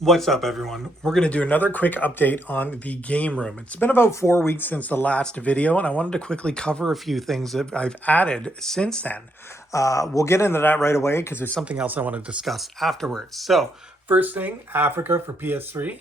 What's up, everyone? We're going to do another quick update on the game room. It's been about 4 weeks since the last video, and I wanted to quickly cover a few things that I've added since then. We'll get into that right away because there's something else I want to discuss afterwards. So, first thing, Africa for PS3.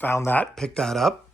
Found that, picked that up.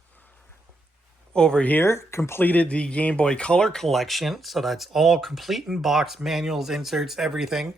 Over here, completed the Game Boy Color collection. So that's all complete in box, manuals, inserts, everything.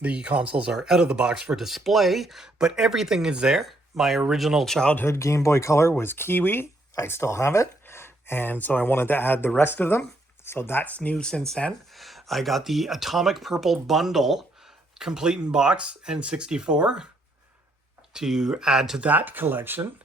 The consoles are out of the box for display, but everything is there. My original childhood Game Boy Color was Kiwi. I still have it. And so I wanted to add the rest of them. So that's new since then. I got the Atomic Purple bundle, complete in box N64, to add to that collection.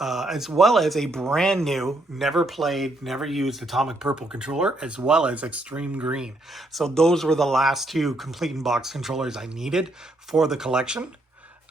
As well as a brand new, never played, never used Atomic Purple controller, as well as Extreme Green. So those were the last two complete in box controllers I needed for the collection.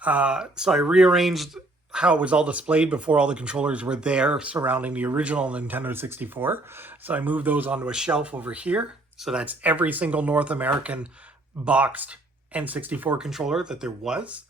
So I rearranged how it was all displayed before all the controllers were there surrounding the original Nintendo 64. So I moved those onto a shelf over here. So that's every single North American boxed N64 controller that there was,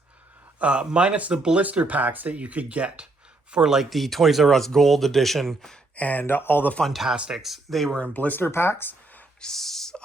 minus the blister packs that you could get for like the Toys R Us Gold Edition and all the Funtastics. They were in blister packs.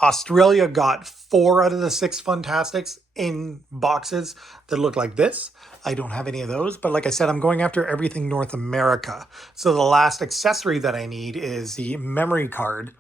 Australia got 4 out of the 6 Funtastics in boxes that look like this. I don't have any of those, but like I said, I'm going after everything North America. So the last accessory that I need is the memory card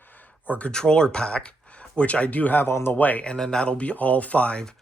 or controller pack, which I do have on the way. And then that'll be all 5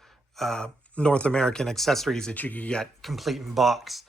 North American accessories that you can get complete in box.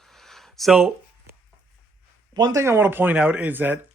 So one thing I want to point out is that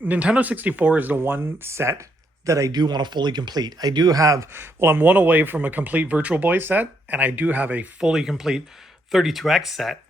Nintendo 64 is the one set that I do want to fully complete. I do have, well, I'm one away from a complete Virtual Boy set, and I do have a fully complete 32X set.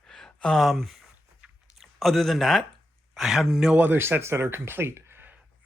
Other than that, I have no other sets that are complete.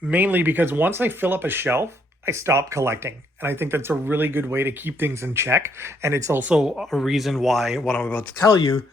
Mainly because once I fill up a shelf, I stop collecting. And I think that's a really good way to keep things in check. And it's also a reason why what I'm about to tell you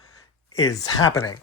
is happening.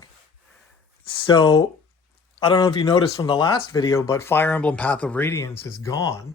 So I don't know if you noticed from the last video, but Fire Emblem Path of Radiance is gone.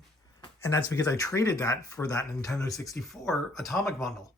And that's because I traded that for that Nintendo 64 Atomic Bundle.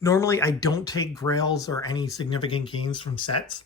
Normally, I don't take grails or any significant gains from sets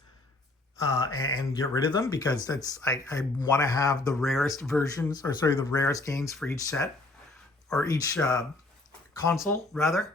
and get rid of them because I want to have the rarest versions, or sorry, the rarest gains for each set or each console, rather.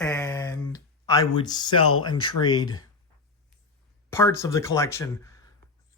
And I would sell and trade parts of the collection,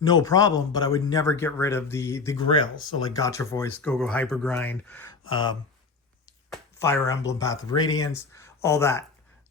no problem, but I would never get rid of the grails. So like Gotcha Voice, Go-Go Hyper Grind, Fire Emblem Path of Radiance, all that.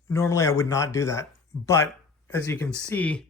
Normally I would not do that. But as you can see,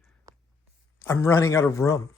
I'm running out of room.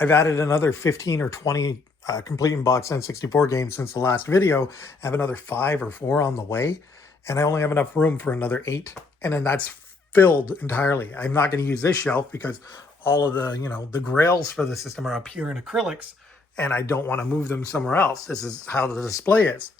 I've added another 15 or 20 complete in box N64 games since the last video. I have another 5 or 4 on the way, and I only have enough room for another 8. And then that's filled entirely. I'm not going to use this shelf because all of the, the grails for the system are up here in acrylics, and I don't want to move them somewhere else. This is how the display is.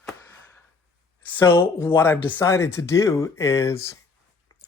So what I've decided to do is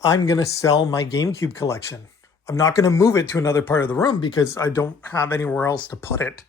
I'm going to sell my GameCube collection. I'm not going to move it to another part of the room because I don't have anywhere else to put it.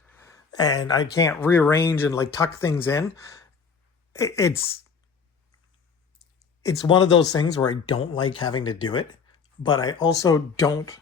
And I can't rearrange and like tuck things in. It's one of those things where I don't like having to do it, but I also don't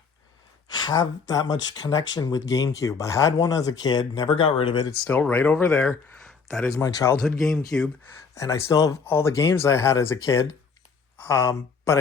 have that much connection with GameCube. I had one as a kid, never got rid of it. It's still right over there. That is my childhood GameCube. And I still have all the games I had as a kid. But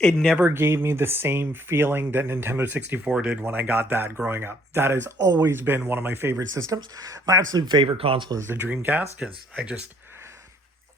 it never gave me the same feeling that Nintendo 64 did when I got that growing up. That has always been one of my favorite systems. My absolute favorite console is the Dreamcast because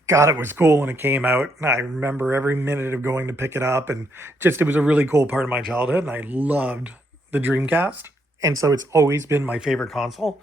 God, it was cool when it came out. And I remember every minute of going to pick it up, and it was a really cool part of my childhood. And I loved the Dreamcast. And so it's always been my favorite console.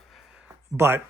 But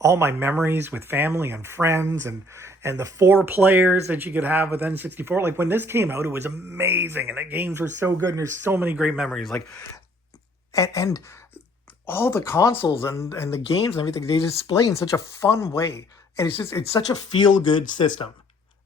all my memories with family and friends and the 4 players that you could have with N64, like when this came out, it was amazing. And the games were so good. And there's so many great memories. And all the consoles and the games and everything, they display in such a fun way. And it's such a feel-good system,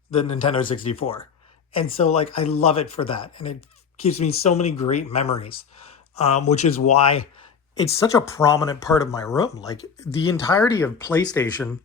the Nintendo 64. And so like I love it for that. And it gives me so many great memories, which is why it's such a prominent part of my room. Like the entirety of PlayStation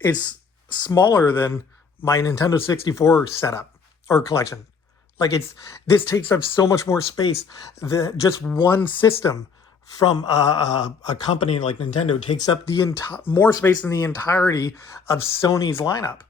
is smaller than my Nintendo 64 setup or collection. Like this takes up so much more space than just one system from a company like Nintendo takes up the entire more space than the entirety of Sony's lineup,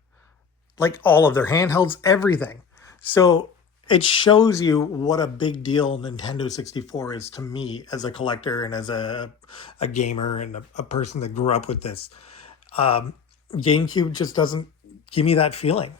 like all of their handhelds, everything. So it shows you what a big deal Nintendo 64 is to me as a collector and as a gamer and a person that grew up with this. GameCube just doesn't give me that feeling.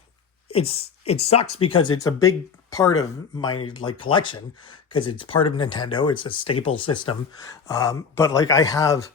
It sucks because it's a big part of my like collection because it's part of Nintendo. It's a staple system. But like I have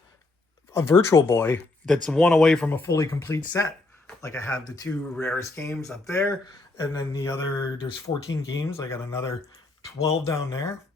a Virtual Boy that's one away from a fully complete set. Like I have the two rarest games up there, and then the other there's 14 games. I got another 12 down there,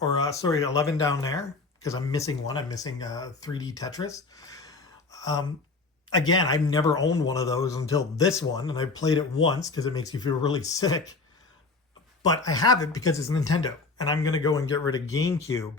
or sorry, 11 down there because I'm missing one. I'm missing 3D Tetris. Again, I've never owned one of those until this one, and I played it once because it makes you feel really sick. But I have it because it's Nintendo, and I'm gonna go and get rid of GameCube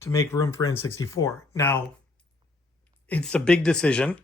to make room for N64. Now, it's a big decision,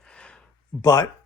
but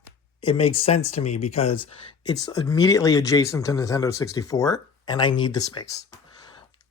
it makes sense to me because it's immediately adjacent to Nintendo 64 and I need the space.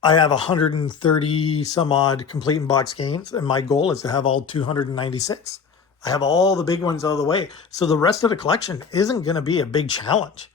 I have 130 some odd complete in box games, and my goal is to have all 296. I have all the big ones out of the way. So the rest of the collection isn't going to be a big challenge.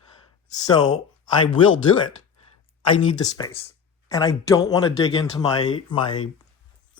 So I will do it. I need the space. And I don't want to dig into my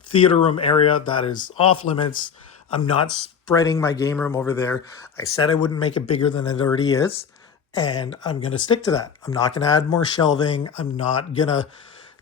theater room area that is off limits. I'm not spreading my game room over there. I said I wouldn't make it bigger than it already is, and I'm going to stick to that. I'm not going to add more shelving. I'm not going to.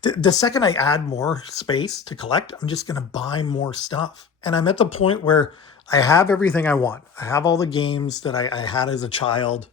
The second I add more space to collect, I'm just going to buy more stuff. And I'm at the point where I have everything I want. I have all the games that I had as a child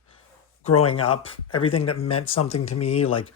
growing up, everything that meant something to me, like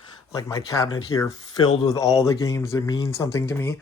my cabinet here filled with all the games that mean something to me.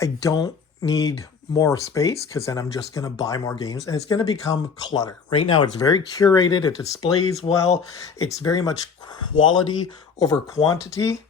I don't need more space because then I'm just going to buy more games and it's going to become clutter. Right now it's very curated, it displays well, it's very much quality over quantity.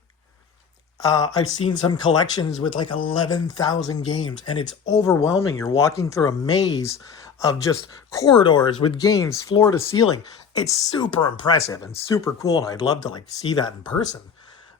I've seen some collections with like 11,000 games and it's overwhelming. You're walking through a maze of just corridors with games floor to ceiling. It's super impressive and super cool, and I'd love to like see that in person.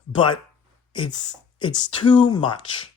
But it's too much.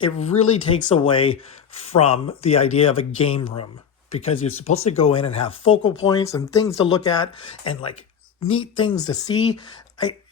It really takes away from the idea of a game room because you're supposed to go in and have focal points and things to look at and like neat things to see.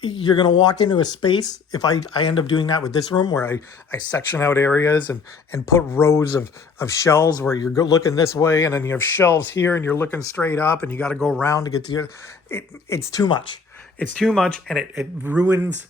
You're going to walk into a space. If I end up doing that with this room where I section out areas and put rows of shelves where you're looking this way and then you have shelves here and you're looking straight up and you got to go around to get to it's too much. It's too much, and it ruins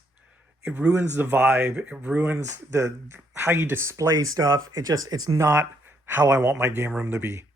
the vibe. It ruins the how you display stuff. It's not how I want my game room to be.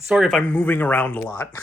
Sorry if I'm moving around a lot.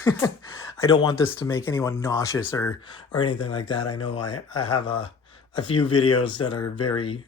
I don't want this to make anyone nauseous or anything like that. I know I have a few videos that are very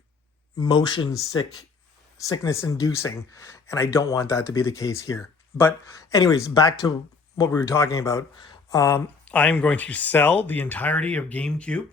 motion sickness inducing, and I don't want that to be the case here. But anyways, back to what we were talking about. I'm going to sell the entirety of GameCube,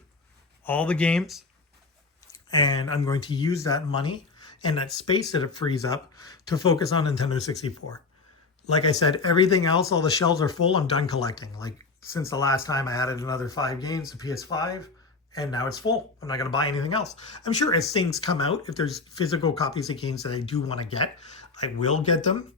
all the games, and I'm going to use that money and that space that it frees up to focus on Nintendo 64. Like I said, everything else, all the shelves are full. I'm done collecting. Like since the last time I added another 5 games to PS5, and now it's full. I'm not going to buy anything else. I'm sure as things come out, if there's physical copies of games that I do want to get, I will get them.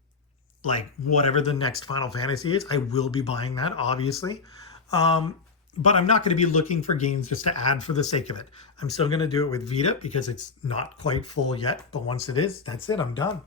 Like whatever the next Final Fantasy is, I will be buying that, obviously. But I'm not going to be looking for games just to add for the sake of it. I'm still going to do it with Vita because it's not quite full yet. But once it is, that's it. I'm done.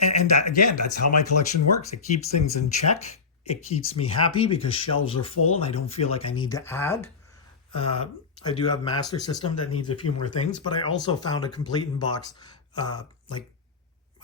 And that, again, that's how my collection works. It keeps things in check. It keeps me happy because shelves are full and I don't feel like I need to add. I do have Master System that needs a few more things, but I also found a complete in box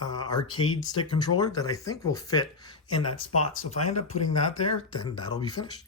arcade stick controller that I think will fit in that spot. So if I end up putting that there, then that'll be finished.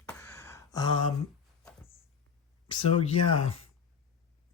So yeah,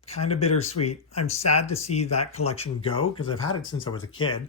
kind of bittersweet. I'm sad to see that collection go because I've had it since I was a kid.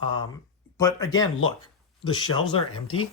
But again, look, the shelves are empty.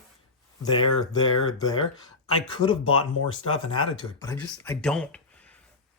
There. I could have bought more stuff and added to it, but I don't.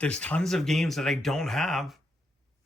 There's tons of games that I don't have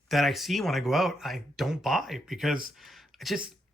that I see when I go out. I don't buy because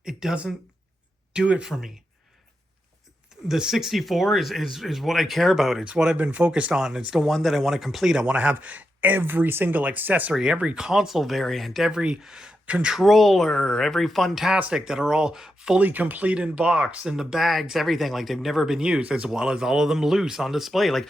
it doesn't do it for me. the 64 is what I care about. It's what I've been focused on. It's the one that I want to complete. I want to have every single accessory, every console variant, every controller, every Funtastic that are all fully complete in box, in the bags, everything like they've never been used, as well as all of them loose on display. Like,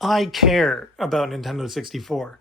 I care about Nintendo 64.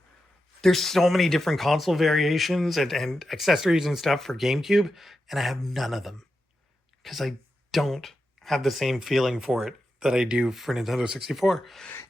There's so many different console variations and accessories and stuff for GameCube, and I have none of them because I don't have the same feeling for it that I do for Nintendo 64.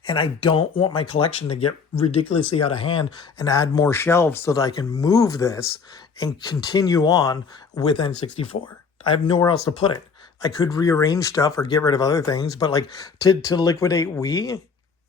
And I don't want my collection to get ridiculously out of hand and add more shelves so that I can move this and continue on with N64. I have nowhere else to put it. I could rearrange stuff or get rid of other things, but like to liquidate Wii,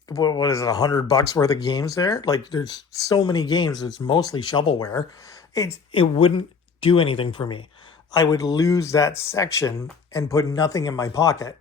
what is it, $100 worth of games there? Like, there's so many games. It's mostly shovelware. It wouldn't do anything for me. I would lose that section and put nothing in my pocket.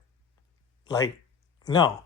Like, no.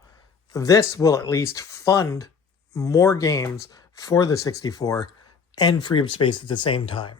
This will at least fund more games for the 64 and free up space at the same time.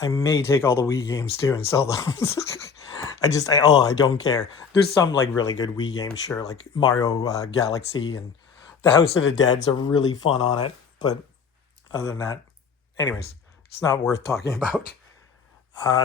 I may take all the Wii games too and sell those. I don't care. There's some like really good Wii games, sure, like Mario Galaxy and The House of the Dead's are really fun on it. But other than that, anyways, it's not worth talking about.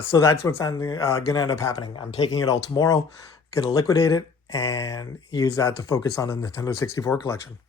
So that's what's going to end up happening. I'm taking it all tomorrow, going to liquidate it, and use that to focus on the Nintendo 64 collection.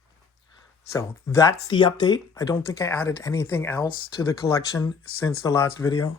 So that's the update. I don't think I added anything else to the collection since the last video.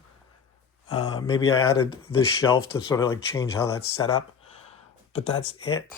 Maybe I added this shelf to sort of like change how that's set up, but that's it.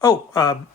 Oh,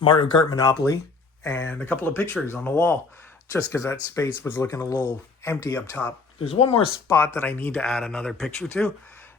Mario Kart Monopoly and a couple of pictures on the wall, just because that space was looking a little empty up top. There's one more spot that I need to add another picture to,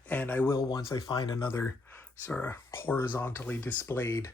and I will once I find another sort of horizontally displayed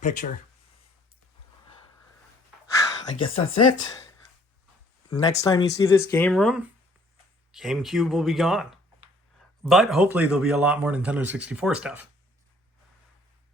picture. I guess that's it. Next time you see this game room, GameCube will be gone. But hopefully there'll be a lot more Nintendo 64 stuff.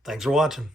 Thanks for watching.